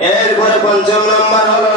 এরপরে পঞ্চম নাম্বার হলো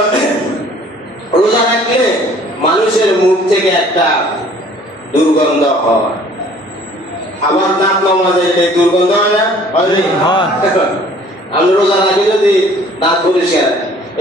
রোজা রাখলে মানুষের মুখ থেকে একটা দুর্গন্ধ হয়। আবার দাঁত নামাজে দুর্গন্ধ হয় না? আমরা রোজা রাখি যদি দাঁত পরিষ্কার,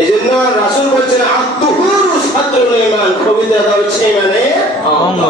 এই জন্য রাসূল বলছেন আত-তুহুরু শাতরুল ঈমান, পবিত্রতা হচ্ছে ঈমানের অঙ্গ।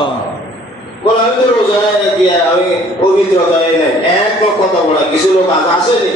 বলে আমি তো রোজা গিয়া আমি পবিত্রতা নেই, এক কথা বলা কিছু লোক আসেনি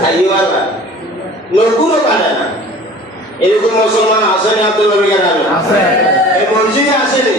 খাইবার নকুরও কাটে না, এরকম মুসলমান আসেনি? আব্দুল নবী কেন এই মসজিদে আসেনি?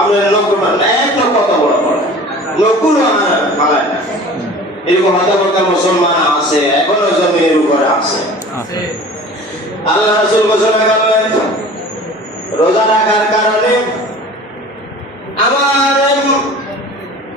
আমরা নকুর এক কথা বলা পড়ে নকুরও পালায় না, এরকম হতভক্ত মুসলমান আছে, এখনো জমিনের উপরে আছে। আল্লাহ রাসূল ঘোষণা করলেন রোজা রাখার কারণে আমার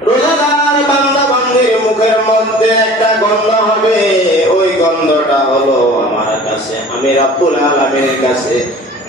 রোজাদার বান্দা বান্দির মুখের মধ্যে একটা গন্ধ হবে, ওই গন্ধটা হলো আমার কাছে, আমি রব্বুল আলামিনের কাছে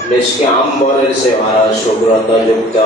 মিশকে আম্বরের চেয়ে সুগন্ধযুক্ত।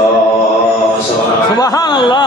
সুবহানাল্লাহ।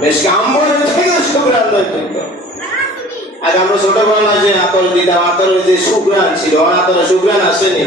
মিশকে আম্বরের থেকে সুগন্ধযুক্ত। আজ আমরা ছোটবেলায় যে আতর দিতাম, আতরের যে সুঘ্রাণ ছিল, আতরের সুঘ্রাণ আসেনি,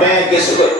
ব্যাগ কিছু করে।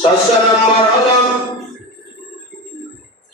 ষষ্ঠ নম্বর হলো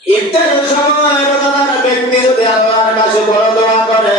ইফতারের সময় রোজাদার ব্যক্তি যদি আল্লাহর কাছে বড় দোয়া করে,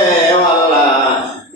আল্লাহ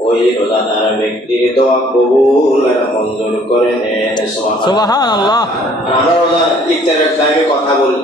ওই রোজাদার ব্যক্তির দোয়া কবুল আর মঞ্জুর করে নেন। সুবহানাল্লাহ। আমরা রোজা ইফতারের টাইমে কথা বলি,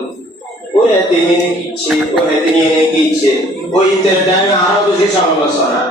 ওই তিনি কিচ্ছে, ওই তিনি কিচ্ছে, ওই ইফতারের টাইমে আরো বেশি সমালোচনা,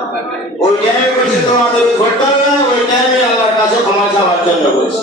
ওই টাইমে বলছে তোমাদের ঘটনা না, ওই টাইমে আল্লাহর কাছে ক্ষমা চাওয়ার জন্য বলছে।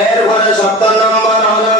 এরপরে সপ্তম নম্বর হলো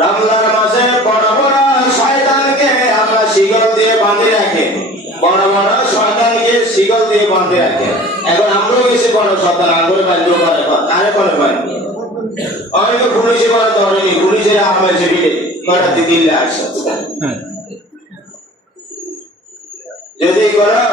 রমজান মাসে বড় বড় শয়তানকে আল্লাহ শিকল দিয়ে বাঁধে রাখে, বড় বড় শয়তানকে শিকল দিয়ে বাঁধে রাখে। এখন আমরাও গেছি বড় শয়তান আঙ্গুলে বাঁধবো করে কারে করে বাঁধবো, অনেকে পুলিশে করে ধরেনি, পুলিশের আমার সেদিকে কটা দিল্লি আসছে। যদি করো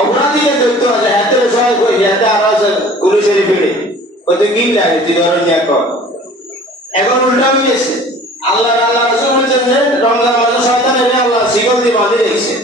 অপরাধীকে দেখতে আছে এত সবাই কই এতে আর আছে পুলিশের ভিড়ে কত কি লাগে তুই ধরে নিয়ে কর। এখন উল্টা হয়ে গেছে, আল্লাহ রাসূল বলেছেন যে রমজান মাসে শয়তানের আল্লাহ শিকল দিয়ে বাঁধে রেখেছে,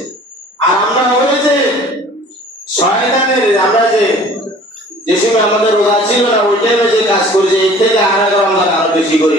আর আমরা হয়ে যে শয়তানের আমরা যে সময় আমাদের রোজা ছিল না ওই টাইমে যে কাজ করেছে, এর থেকে আর এক রমজান আরো বেশি করি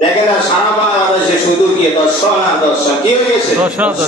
দেখেন না, সারা বাংলাদেশে শুধু কি 10 কি হয়ে গেছে 10।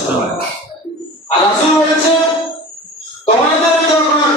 আর রাসূল বলেছে তোমাদের যখন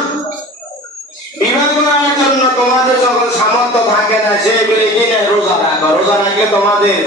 বিবাহ করার জন্য তোমাদের যখন সামর্থ্য থাকে না, সেই বেলে কিনে রোজা রাখো, রোজা রাখলে তোমাদের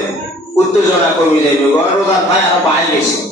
উত্তেজনা কমে যাবে, রোজা ভাই আরো বাইরে গেছে।